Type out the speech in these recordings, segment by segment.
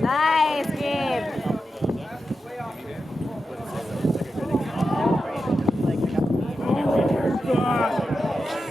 Nice, Gabe.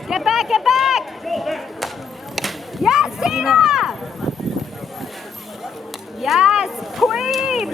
Get back, get back! Yes, Tina! Yes, Queen!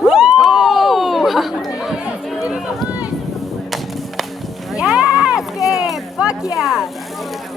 Woo! Yes, Gabe! Fuck yeah!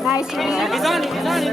Nice, Jimmy. He's on it, he's on it.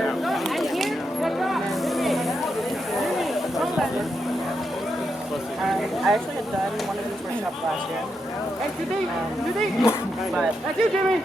I actually had done one of these workshops last year. Hey, too deep. But That's you, Jimmy.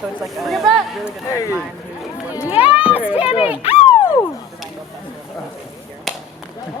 so it's like a really good friend of mine who Yes, Jimmy! Ow!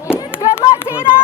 Good luck, Tina!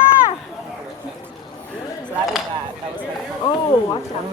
so that was that. That was like Oh, watch out.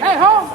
Hey, home.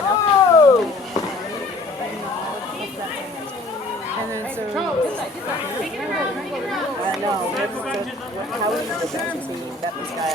Oh! and then so I don't know. How was the chance to that this guy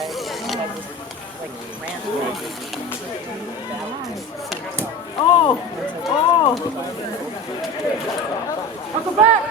just like ran Oh! Oh! I'll come back.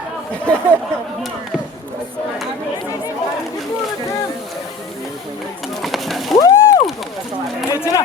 Woo! Hey, Tina.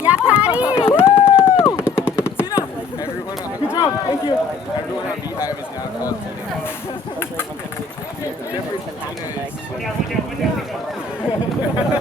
Yeah, Patty! Woo! Good job. Thank you. Everyone at Beehive is now called Tina.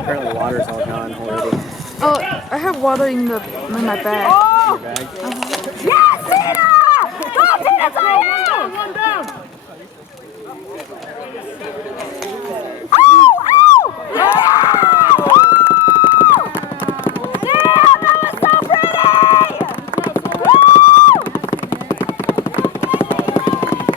Apparently water's all gone already. Oh, I have water in my bag. Oh! Your bag? Yes, Tina! Go, Tina, it's on you! One down. Oh! Oh! Yeah! Woo! Damn, that was so pretty! Woo!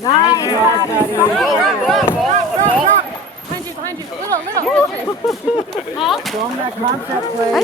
Nice, Patty. Behind you. Little. Huh? Show him that concept play.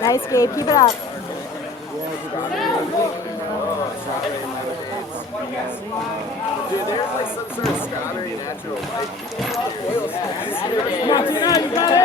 Nice, Gabe. Keep it up. Dude, there's like some sort of scoutery natural light. Come on, Tina, you got it.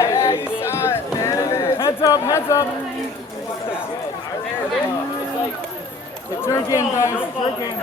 Heads up, heads up. It's your game, guys. It's your game.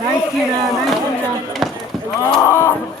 Nice, Tina. Nice, Tina. Oh!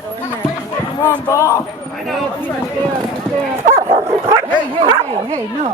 Come on, ball. Hey, no.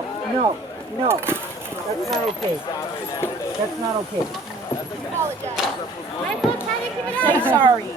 That's not okay. That's not okay. Say sorry.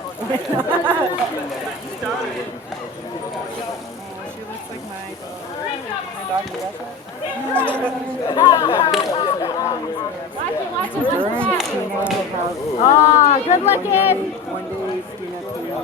Oh, good looking. One day, Tina.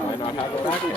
Might not have a backhand.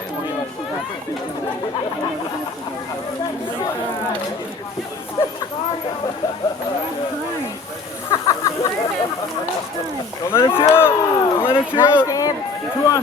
Don't let him shoot. Don't let him Nice, shoot. Gabe. 2 on.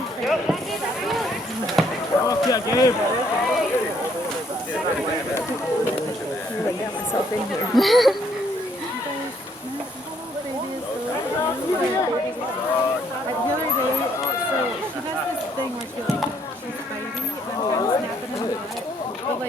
Oh, yeah, Gabe.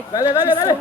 Dale, dale, dale.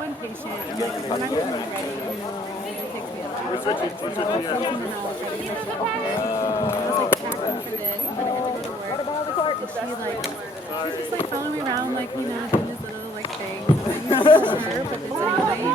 She's just like following me around, like, you know, doing this little like thing. Like, you know, her, but it's annoying.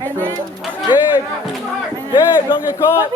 And then, Gabe, don't get caught.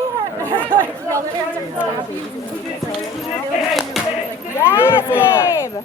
Yes, Yes, Gabe.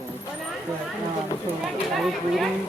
So I was reading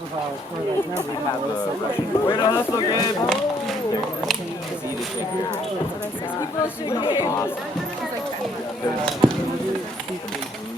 about, or like not reading, I was Way to hustle, Gabe.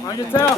On your tail.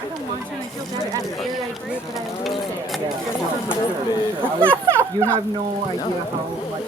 I don't want to, and I feel better after I do it, but I lose it. You have no idea how much.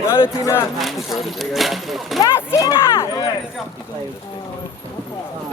Got it, Tina. Yes, Tina.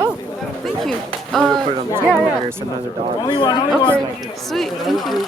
Oh, thank you. Put it on the table over here, send another dog. Only one. Okay, sweet, thank you.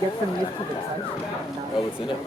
Get some used to the touch. Oh, what's in it?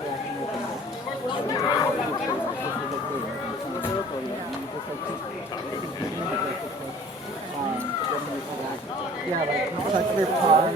Yeah, like touch their paws,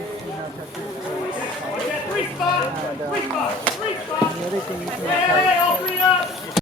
touch their toes. And the other thing you can